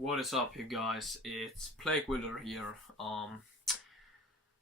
What is up, you guys? It's Plague Wilder here.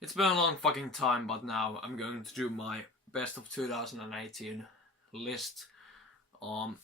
It's been a long fucking time, but now I'm going to do my best of 2018 list. Um,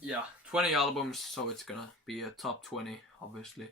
yeah, 20 albums, so it's gonna be a top 20, obviously.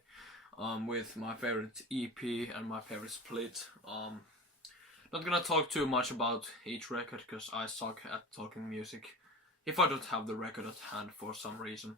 With my favorite EP and my favorite split. Not gonna talk too much about each record because I suck at talking music. If I don't have the record at hand for some reason.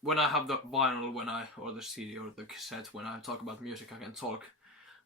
When I have the vinyl, or the CD or the cassette, when I talk about music, I can talk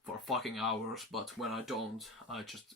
for fucking hours. But when I don't, I just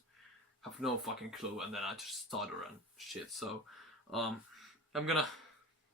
have no fucking clue, and then I just stutter and shit. So, I'm gonna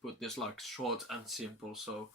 put this like short and simple, so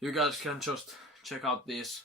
you guys can just check out these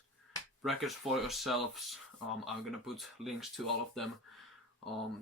records for yourselves. I'm gonna put links to all of them.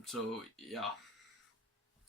So yeah,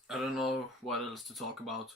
I don't know what else to talk about.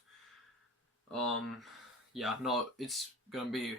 Yeah, no, it's gonna be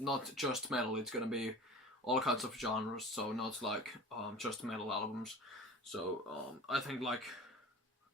not just metal, it's gonna be all kinds of genres, so not like just metal albums. So I think like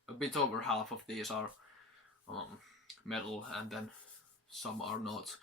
a bit over half of these are metal, and then some are not.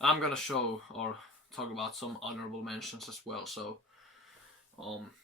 And I'm gonna show or talk about some honorable mentions as well, so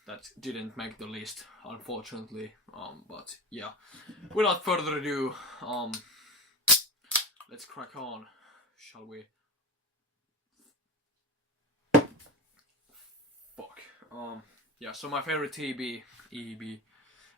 that didn't make the list, unfortunately. But yeah, without further ado, let's crack on, shall we? Fuck. Yeah, so my favorite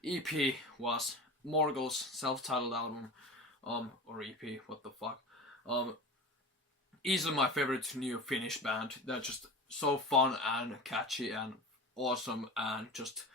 EP was Morgul's self-titled album, or EP, what the fuck. Easily my favorite new Finnish band. They're just so fun and catchy and awesome and just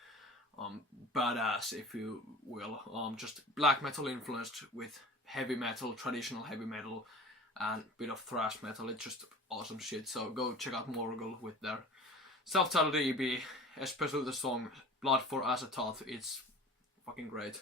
badass, if you will. Just black metal influenced with heavy metal, traditional heavy metal, and a bit of thrash metal. It's just awesome shit. So go check out Morgul with their self-titled EP, especially the song Blood for Azathoth. It's fucking great.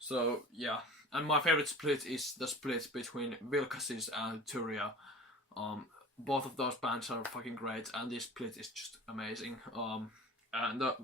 So yeah, and my favorite split is the split between Vilkasis and Turia. Both of those bands are fucking great, and this split is just amazing. And the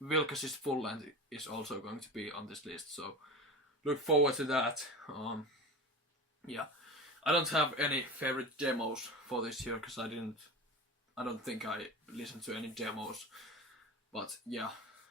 Vilkasis full length is also going to be on this list, so look forward to that. Yeah, I don't have any favorite demos for this year because I don't think I listened to any demos. But yeah,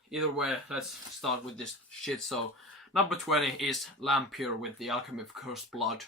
either way, let's start with this shit. So number 20 is Lampier with The Alchemy of Cursed Blood.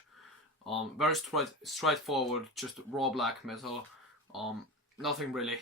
Very straightforward, just raw black metal. Nothing really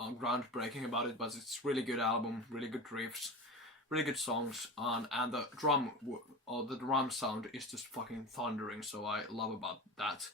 groundbreaking about it, but it's really good album, really good riffs, really good songs, and the drum sound is just fucking thundering. So I love about that.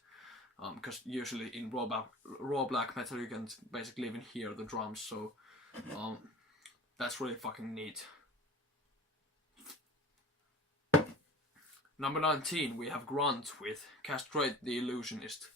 Because usually in raw black metal you can basically even hear the drums, so that's really fucking neat. Number 19, we have Grunt with Castrate the Illusionist.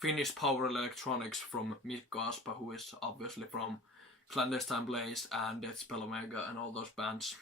Finnish power electronics from Mikko Aspa, who is obviously from Clandestine Blaze and Deathspell Omega and all those bands.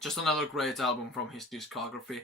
Just another great album from his discography.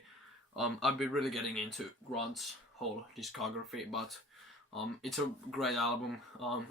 I've been really getting into Grunt's whole discography, but it's a great album.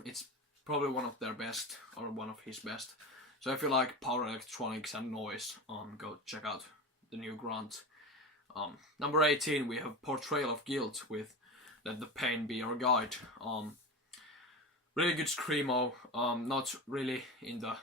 It's probably one of their best, or one of his best. So if you like power electronics and noise, go check out the new Grunt. Number 18, we have Portrayal of Guilt with Let the Pain Be Your Guide. Really good screamo. Not really in the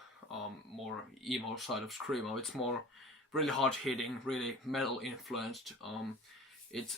more emo side of screamo. It's more really hard hitting, really metal influenced. It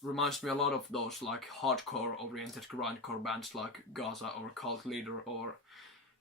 reminds me a lot of those like hardcore oriented grindcore bands like Gaza or Cult Leader or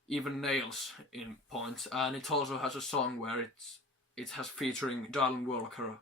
even Nails in points. And it also has a song where it has featuring Dylan Walker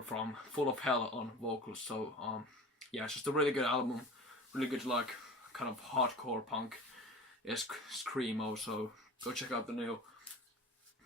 from Full of Hell on vocals. So yeah, it's just a really good album, really good like kind of hardcore punk-esque screamo. So go check out the new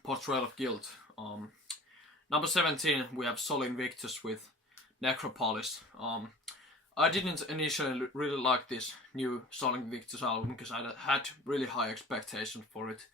Portrayal of Guilt. Number 17, we have Sol Invictus with Necropolis. I didn't initially really like this new Sol Invictus album because I had really high expectations for it.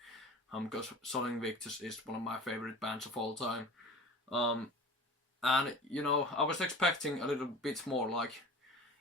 Because Sol Invictus is one of my favorite bands of all time. And you know, I was expecting a little bit more like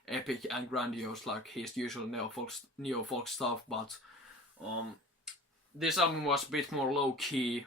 epic and grandiose, like his usual neo-folk stuff, but this album was a bit more low-key,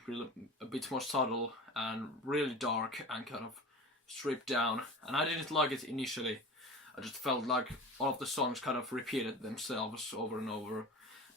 a bit more subtle, and really dark and kind of stripped down, and I didn't like it initially. I just felt like all of the songs kind of repeated themselves over and over.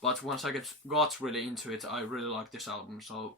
But once I got really into it, I really liked this album. So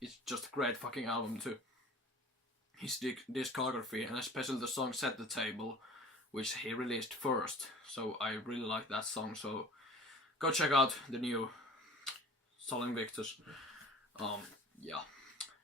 it's just a great fucking album to his discography, and especially the song "Set the Table," which he released first. So I really like that song. So go check out the new Sol Invictus. Yeah.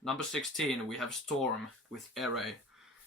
Number 16, we have Storm with Ere.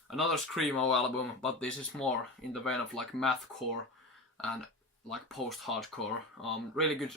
Another Screamo album, but this is more in the vein of like mathcore and like post-hardcore. Really good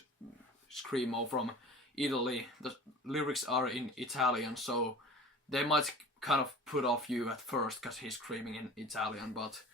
Screamo from Italy. The lyrics are in Italian, so they might kind of put off you at first because he's screaming in Italian, but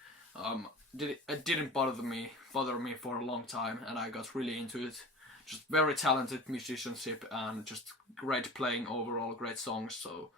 it didn't bother me for a long time, and I got really into it. Just very talented musicianship and just great playing overall, great songs. So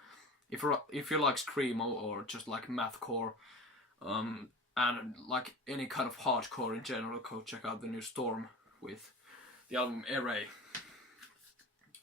if you like Screamo or just like mathcore, and like any kind of hardcore in general, go check out the new Storm with the album Ere.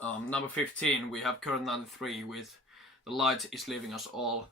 Number 15, we have Current 93 with The Light Is Leaving Us All.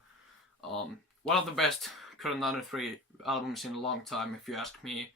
One of the best Current 93 albums in a long time, if you ask me.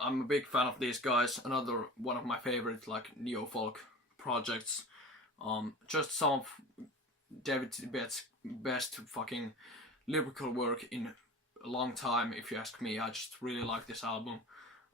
I'm a big fan of these guys. Another one of my favorite like neo-folk projects. Just some of David Tibet's best fucking lyrical work in a long time, if you ask me. I just really like this album.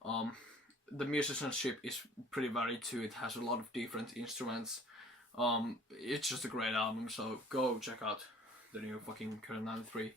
The musicianship is pretty varied too. It has a lot of different instruments. It's just a great album, so go check out the new fucking Current 93.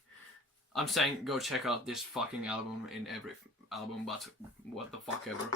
I'm saying go check out this fucking album in every album, but what the fuck ever.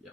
Yeah.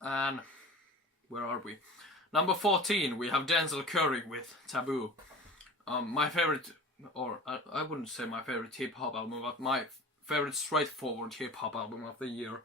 And where are we? Number 14, we have Denzel Curry with Taboo. My favorite, or I wouldn't say my favorite hip hop album, but my favorite straightforward hip hop album of the year.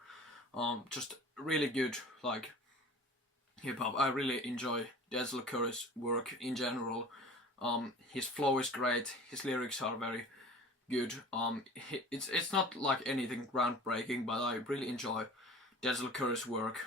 Just really good, like hip hop. I really enjoy Denzel Curry's work in general. His flow is great. His lyrics are very good. It's not like anything groundbreaking, but I really enjoy Denzel Curry's work.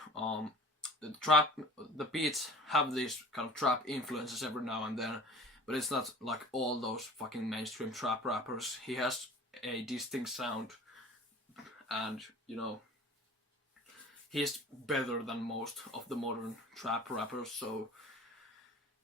The beats have these kind of trap influences every now and then, but it's not like all those fucking mainstream trap rappers. He has a distinct sound, and you know, he's better than most of the modern trap rappers. So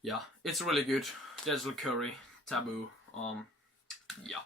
yeah, it's really good. Denzel Curry, Taboo. Yeah.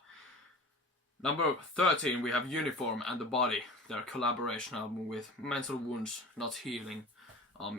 Number 13, we have Uniform and The Body, their collaboration album with Mental Wounds Not Healing.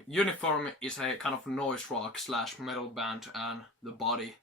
Uniform is a kind of noise rock / metal band, and The Body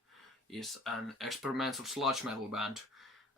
is an experimental sludge metal band,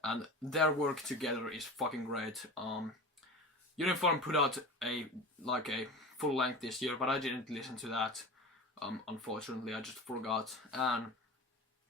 and their work together is fucking great. Uniform put out a full length this year, but I didn't listen to that. Unfortunately, I just forgot. And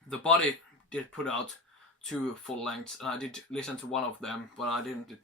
The Body did put out 2 full lengths, and I did listen to one of them, but I didn't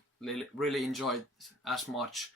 really enjoy it as much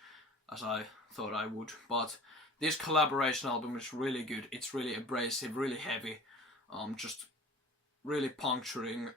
as I thought I would. But this collaboration album is really good. It's really abrasive, really heavy, just really puncturing.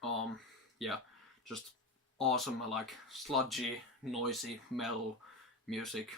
Yeah, just awesome, like sludgy, noisy metal music.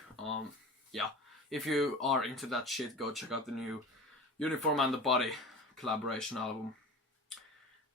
Yeah, if you are into that shit, go check out the new Uniform and The Body collaboration album.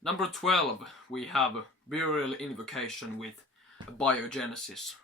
Number 12, we have Burial Invocation with Biogenesis.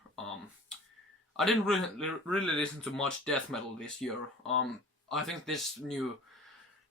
I didn't really listen to much death metal this year. I think this new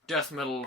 death metal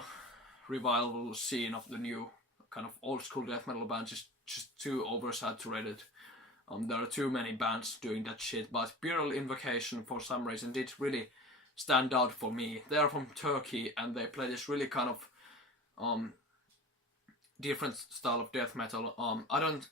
revival scene of the new kind of old school death metal bands is just too oversaturated. There are too many bands doing that shit, but Burial Invocation for some reason did really stand out for me. They are from Turkey, and they play this really kind of different style of death metal.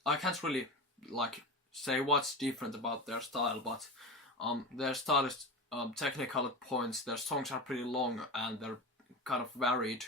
I can't really like say what's different about their style, but their style is technical at points. Their songs are pretty long and they're kind of varied,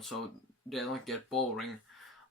so they don't get boring.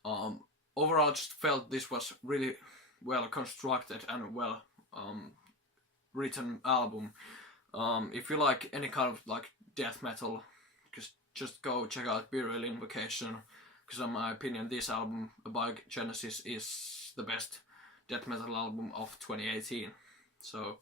Overall, I just felt this was really well constructed and well written album. If you like any kind of like death metal, just go check out Burial Invocation, because in my opinion this album, Biogenesis, is the best death metal album of 2018. So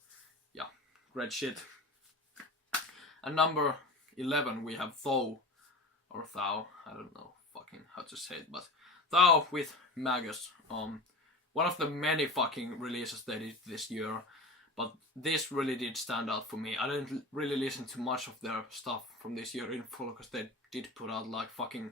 yeah, great shit. And number 11, we have Though, or Thou, I don't know fucking how to say it, but Thou with Magus. One of the many fucking releases they did this year, but this really did stand out for me. I didn't really listen to much of their stuff from this year in full, because they did put out like fucking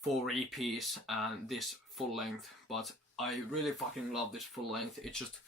4 EPs and this full length, but I really fucking love this full length. It's just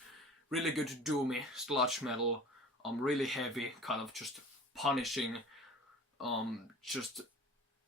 really good doomy sludge metal, really heavy, kind of just punishing, just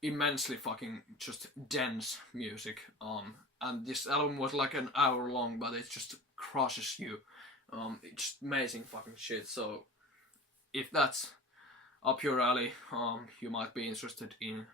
immensely fucking just dense music. And this album was like an hour long, but it just crushes you. It's just amazing fucking shit. So if that's up your alley, you might be interested in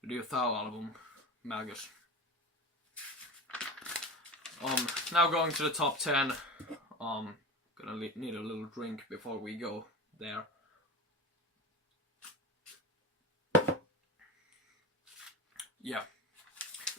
the new Thou album, Magus. Now going to the top 10. Gonna need a little drink before we go there. Yeah.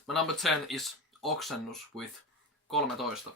My number 10 is Oxennus with 13.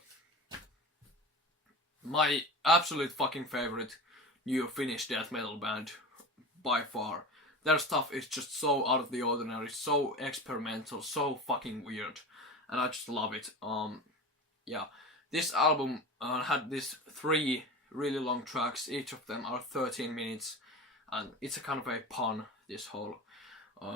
My absolute fucking favorite new Finnish death metal band by far. Their stuff is just so out of the ordinary, so experimental, so fucking weird, and I just love it. Yeah, this album had these 3 really long tracks. Each of them are 13 minutes, and it's a kind of a pun, this whole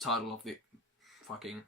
title of the fucking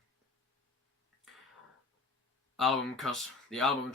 album, because the album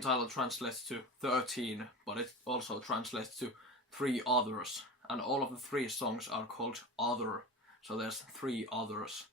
title translates to 13, but it also translates to 3 others, and all of the 3 songs are called Other, so there's 3 others,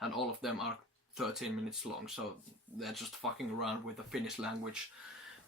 and all of them are 13 minutes long, so they're just fucking around with the Finnish language.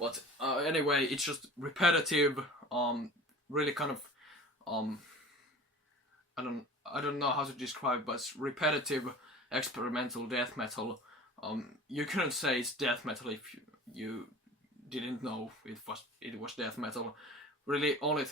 But anyway, it's just repetitive, really kind of, I don't know how to describe, but it's repetitive experimental death metal. You couldn't say it's death metal if you didn't know it was death metal. Really, only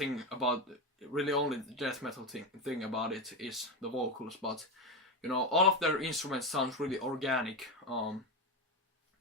death metal thing about it is the vocals, but you know, all of their instruments sound really organic,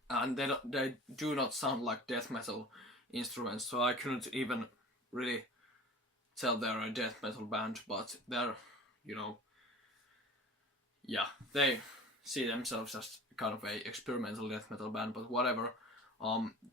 and they do not sound like death metal instruments, so I couldn't even really tell they're a death metal band, but they're, you know, yeah, they see themselves as kind of a experimental death metal band, but whatever.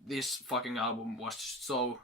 This fucking album was just so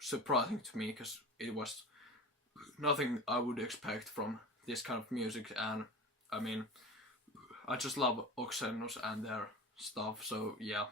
surprising to me, because it was nothing I would expect from this kind of music, and I mean, I just love Oxennus and their stuff, so yeah.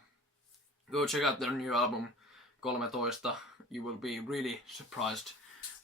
Go check out their new album, 13. You will be really surprised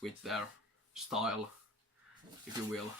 with their style, if you will.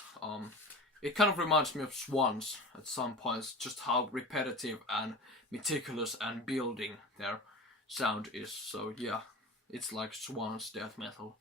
It kind of reminds me of Swans at some points, just how repetitive and meticulous and building their sound is. So yeah, it's like Swans death metal.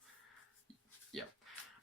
Yeah.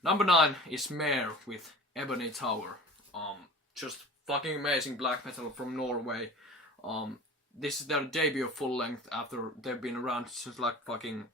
Number 9 is Mare with Ebony Tower. Just fucking amazing black metal from Norway. This is their debut full length after they've been around since like fucking,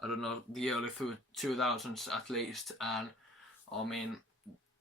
I don't know, the early 2000s at least, and I mean,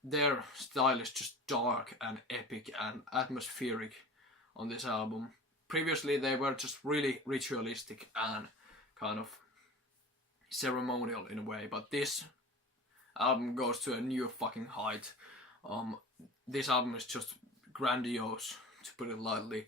their style is just dark and epic and atmospheric on this album. Previously they were just really ritualistic and kind of ceremonial in a way, but this album goes to a new fucking height. This album is just grandiose, to put it lightly.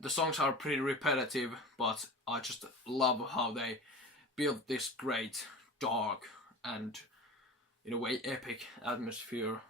The songs are pretty repetitive, but I just love how they built this great, dark, and in a way epic atmosphere.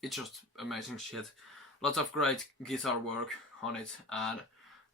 It's just amazing shit. Lots of great guitar work on it, and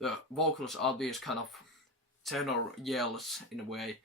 the vocals are these kind of tenor yells in a way.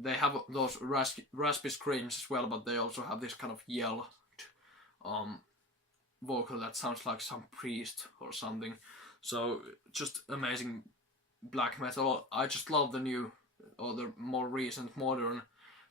They have those raspy screams as well, but they also have this kind of yell vocal that sounds like some priest or something. So just amazing black metal. I just love the new, or the more recent modern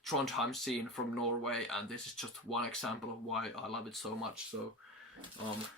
Trondheim scene from Norway, and this is just one example of why I love it so much. So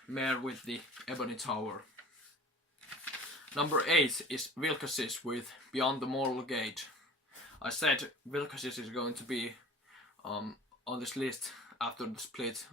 Mare with the Ebony Tower. Number 8 is Vilkasis with Beyond the Moral Gate. I said Vilkasis is going to be on this list after the split,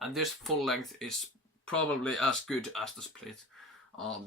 and this full length is probably as good as the split.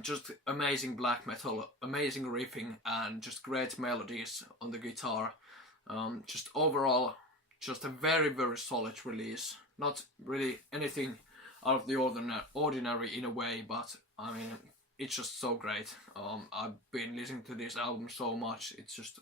Just amazing black metal, amazing riffing, and just great melodies on the guitar. Just overall, just a very, very solid release. Not really anything out of the ordinary in a way, but I mean, it's just so great. I've been listening to this album so much, it's just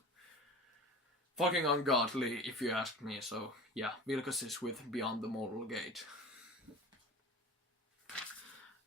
fucking ungodly if you ask me. So yeah, Vilkassis with Beyond the Mortal Gate.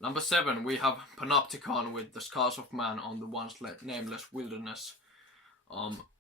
Number 7, we have Panopticon with The Scars of Man on the Once Nameless Wilderness.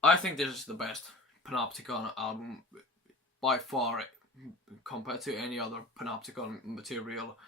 I think this is the best Panopticon album by far compared to any other Panopticon material.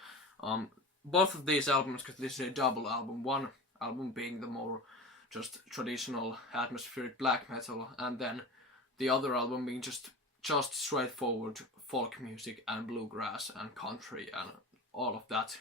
Both of these albums, because this is a double album, one album being the more just traditional atmospheric black metal, and then the other album being just straightforward folk music and bluegrass and country and all of that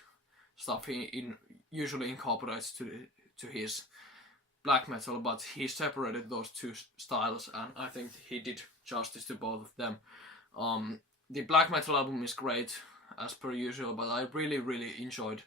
stuff he usually incorporates to his black metal, but he separated those two styles, and I think he did justice to both of them. The black metal album is great as per usual, but I really enjoyed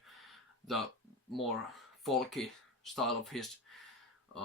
the more folky style of his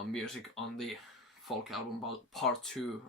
music on the folk album part 2.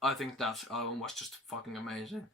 I think that album was just fucking amazing.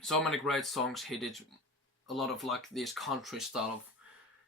So many great songs. He did a lot of like these country style of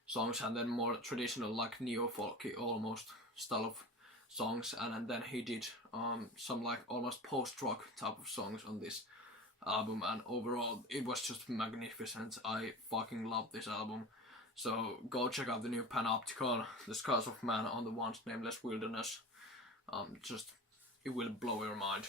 songs, and then more traditional like neo-folky almost style of songs, and then he did some like almost post-rock type of songs on this album, and overall it was just magnificent. I fucking love this album. So go check out the new Panopticon, The Scars of Man on the Once Nameless Wilderness. Just, it will blow your mind.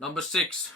Number 6,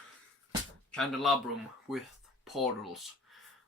Candelabrum with Portals.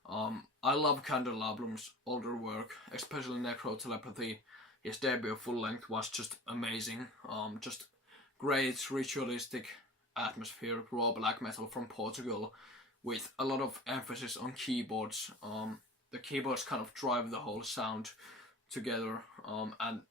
I love Candelabrum's older work, especially Necrotelepathy. His debut full length was just amazing. Just great ritualistic atmosphere, raw black metal from Portugal, with a lot of emphasis on keyboards. The keyboards kind of drive the whole sound together, and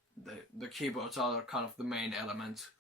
the keyboards are kind of the main element,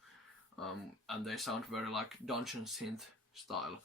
and they sound very like dungeon synth style.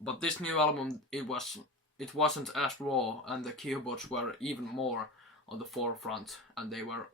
But this new album, it wasn't as raw, and the keyboards were even more on the forefront, and they were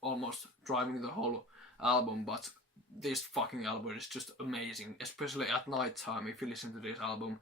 almost driving the whole album. But this fucking album is just amazing, especially at night time. If you listen to this album,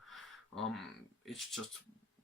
it's just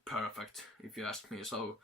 perfect if you ask me. So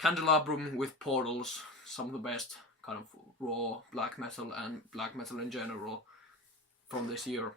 Candelabrum with Portals, some of the best kind of raw black metal and black metal in general from this year.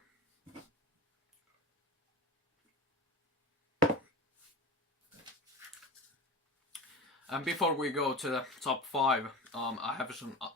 And before we go to the top 5, I have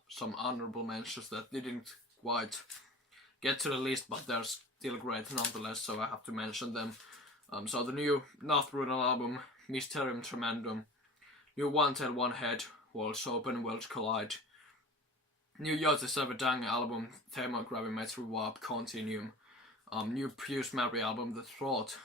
some honorable mentions that didn't quite get to the list, but they're still great nonetheless, so I have to mention them. So the new Northrunal album, Mysterium Tremendum, new One Tail One Head, Worlds Open, Worlds Collide, new Yote Savadang album, Thermal Gravimetry Warp Continuum, new Pius Mary album, The Throat,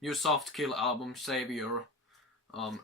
new Soft Kill album, Savior,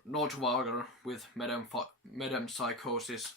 Nordvager with Medem Psychosis,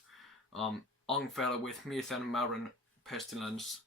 Ungfell with Methane Marin Pestilence,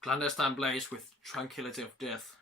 Clandestine Blaze with Tranquility of Death,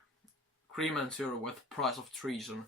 Cremature with Price of Treason,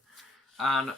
and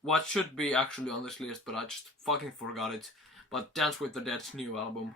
what should be actually on this list, but I just fucking forgot it, but Dance with the Dead's new album,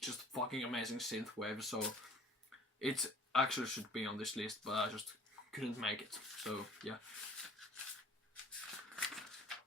just fucking amazing synthwave, so it actually should be on this list, but I just couldn't make it, so yeah.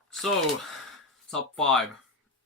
So, top 5.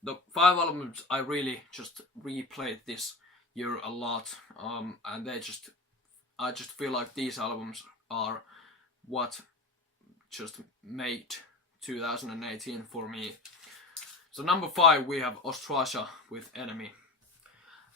The 5 albums I really just replayed this year a lot, and I just feel like these albums are what just made 2018 for me. So number 5 we have Ostraja with Enemy.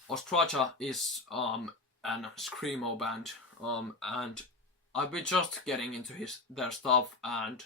Ostraja is an screamo band, and I've been just getting into their stuff, and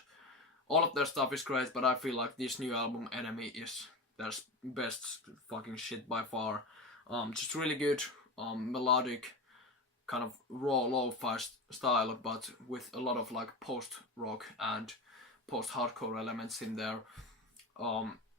all of their stuff is great, but I feel like this new album, Enemy, is their best fucking shit by far. Just really good, melodic, kind of raw lo-fi style, but with a lot of like post-rock and post-hardcore elements in there.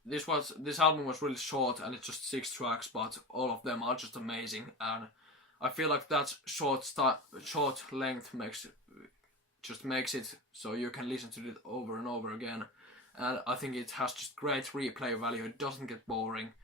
This album was really short, and it's just 6 tracks, but all of them are just amazing, and I feel like that short length makes it so you can listen to it over and over again, and I think it has just great replay value. It doesn't get boring,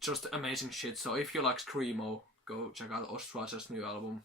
just amazing shit. So if you like screamo, go check out Ostrace's new album,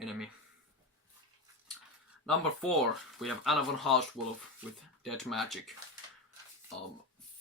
Enemy. Number 4, we have Anna von Hauswolf with Dead Magic.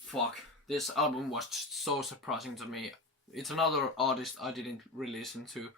Fuck, this album was just so surprising to me. It's another artist I didn't really listen to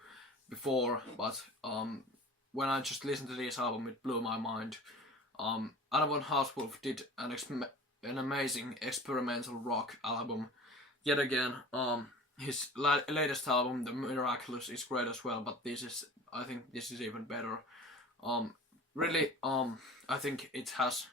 before, but when I just listened to this album, it blew my mind. Anna von Hauswolf did an amazing experimental rock album. Yet again, his latest album, The Miraculous, is great as well, but I think this is even better. Really, I think it has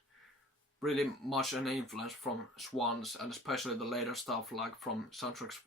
really much an influence from Swans, and especially the later stuff, like from soundtracks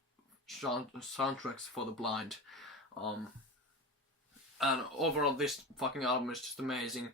for the blind. And overall, this fucking album is just amazing.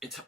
It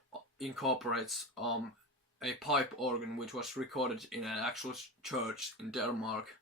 incorporates a pipe organ which was recorded in an actual church in Denmark,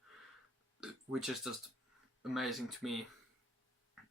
which is just amazing to me.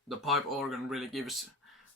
The pipe organ really gives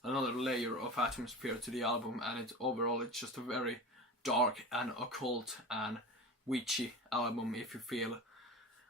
another layer of atmosphere to the album, and it's just a very dark and occult and witchy album, if you feel.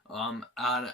And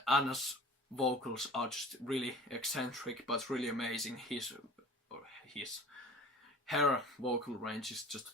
Anna's vocals are just really eccentric but really amazing. His her vocal range is just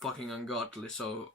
fucking ungodly. So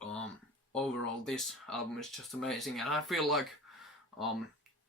overall, this album is just amazing, and I feel like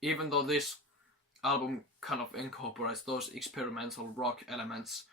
even though this album kind of incorporates those experimental rock elements,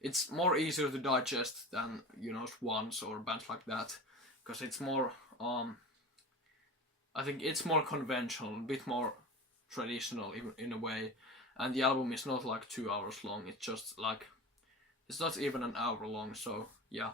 it's more easier to digest than, you know, Swans or bands like that, because it's more I think it's more conventional, a bit more traditional in a way, and the album is not like 2 hours long. It's just like, it's not even an hour long. So yeah,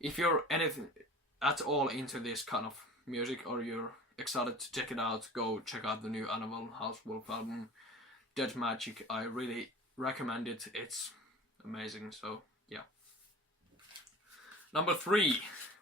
if you're anything at all into this kind of music, or you're excited to check it out, go check out the new Anna von Hauswolf album, Dead Magic. I really recommend it. It's amazing. So yeah. Number 3,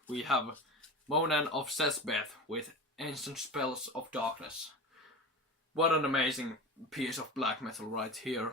we have Monen of Sesbeth with Ancient Spells of Darkness. What an amazing piece of black metal right here.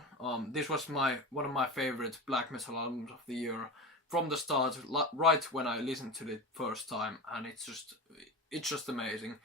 This was one of my favorite black metal albums of the year from the start, right when I listened to it first time, and it's just amazing.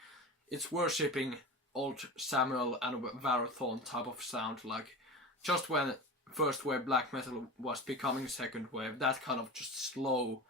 It's worshipping old Samuel and Varathon type of sound, like just when first wave black metal was becoming second wave, that kind of just slow,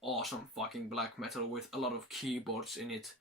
awesome fucking black metal with a lot of keyboards in it.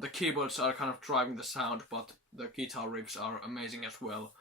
The keyboards are kind of driving the sound, but the guitar riffs are amazing as well.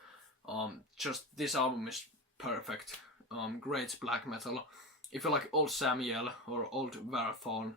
Just this album is perfect. Great black metal. If you like old Samuel or old Varathon,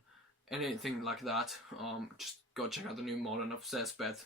anything like that, just go check out the new Monen of Sesbeth.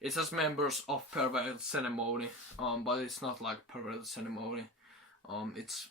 It has members of Perverted Ceremony, but it's not like Perverted Ceremony. It's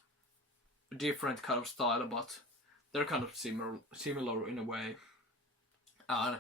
a different kind of style, but they're kind of similar in a way. And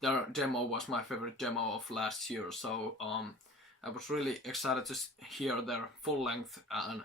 their demo was my favorite demo of last year, so I was really excited to hear their full length, and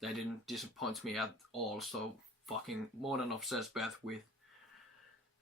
they didn't disappoint me at all. So fucking Monen of Sesbeth with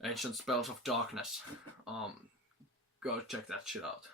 Ancient Spells of Darkness. Go check that shit out.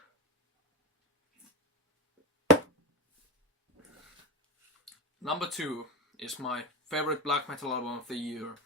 Number 2 is my favorite black metal album of the year,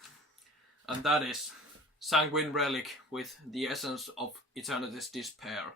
and that is Sanguine Relic with The Essence of Eternity's Despair.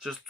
Just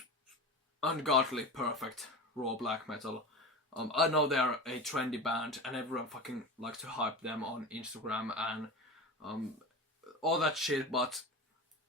ungodly perfect raw black metal. I know they're a trendy band and everyone fucking likes to hype them on Instagram and all that shit, but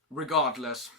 regardless,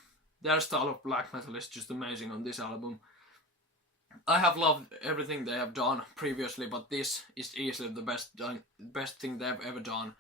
their style of black metal is just amazing on this album. I have loved everything they have done previously, but this is easily the best thing they've ever done.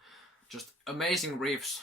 Just amazing riffs,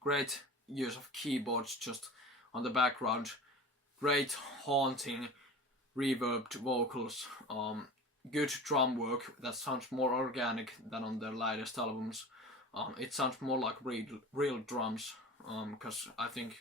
great use of keyboards just on the background, great haunting reverbed vocals, good drum work that sounds more organic than on their latest albums. It sounds more like real drums, because I think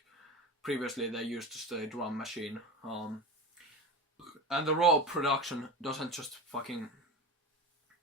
previously they used just a drum machine. And the raw production doesn't just fucking...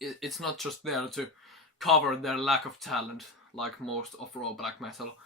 It's not just there to cover their lack of talent like most of raw black metal.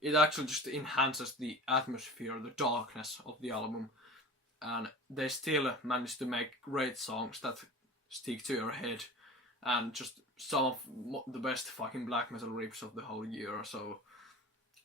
It actually just enhances the atmosphere, the darkness of the album. And they still manage to make great songs that stick to your head. And just some of the best fucking black metal riffs of the whole year. So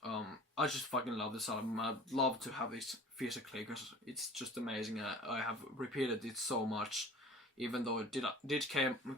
I just fucking love this album. I'd love to have this physically, because it's just amazing. I have repeated it so much, even though it did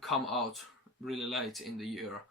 come out really late in the year.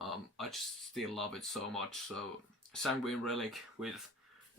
I just still love it so much. So Sanguine Relic with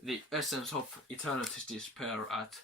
The Essence of Eternity's Despair at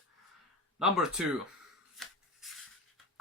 number 2.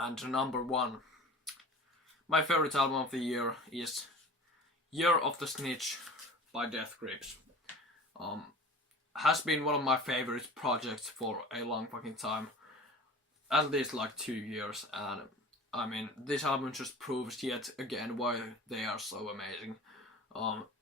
And number 1. My favorite album of the year is Year of the Snitch by Death Grips. Has been one of my favorite projects for a long fucking time. At least like 2 years. And I mean, this album just proves yet again why they are so amazing.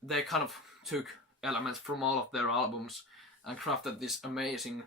They kind of took elements from all of their albums and crafted this amazing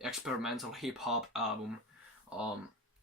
experimental hip-hop album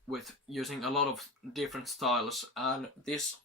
with using a lot of different styles, and this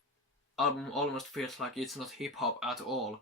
album almost feels like it's not hip-hop at all.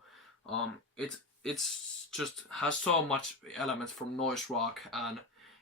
It's just has so much elements from noise rock and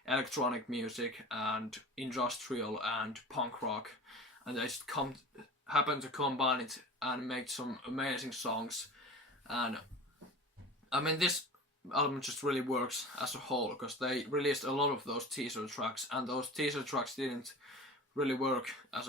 electronic music and industrial and punk rock, and they just happen to combine it and make some amazing songs. And I mean, this album just really works as a whole, because they released a lot of those teaser tracks, and those teaser tracks didn't really work as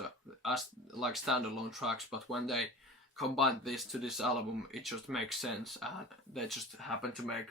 like standalone tracks, but when they combined this to this album, it just makes sense, and they just happen to make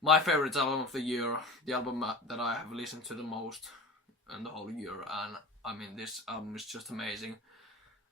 my favorite album of the year, the album that I have listened to the most in the whole year. And I mean, this album is just amazing.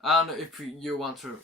And if you want to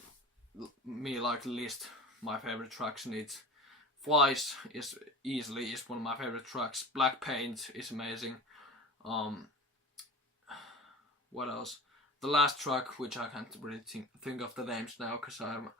me like list my favorite tracks in it, Flies is one of my favorite tracks. Black Paint is amazing. What else? The last track, which I can't really think of the names now, because I'm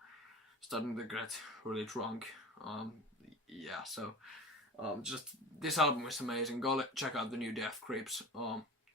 starting to get really drunk. Yeah, so just this album is amazing. Go check out the new Death Grips.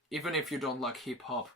Even if you don't like hip hop,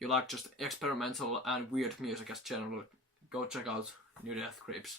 you like just experimental and weird music as general, go check out new Death Grips.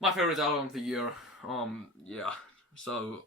My favorite album of the year. Yeah, so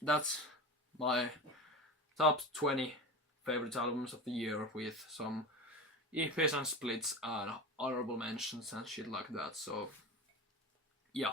that's my top 20 favorite albums of the year, with some EPs and splits and honorable mentions and shit like that. So yeah.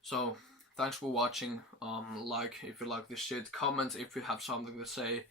So thanks for watching. Like if you like this shit, comment if you have something to say,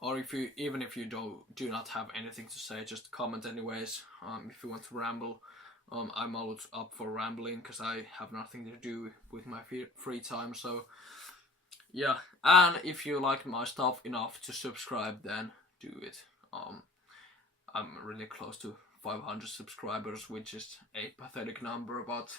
or if you do not have anything to say, just comment anyways. If you want to ramble, I'm always up for rambling, because I have nothing to do with my free time. So yeah, and if you like my stuff enough to subscribe, then do it. I'm really close to 500 subscribers, which is a pathetic number, but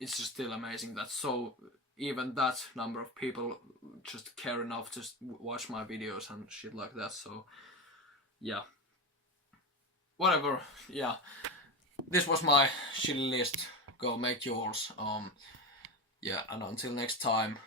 it's just still amazing that even that number of people just care enough to watch my videos and shit like that. So yeah, whatever. Yeah, this was my shitty list. Go make yours. Yeah, and until next time.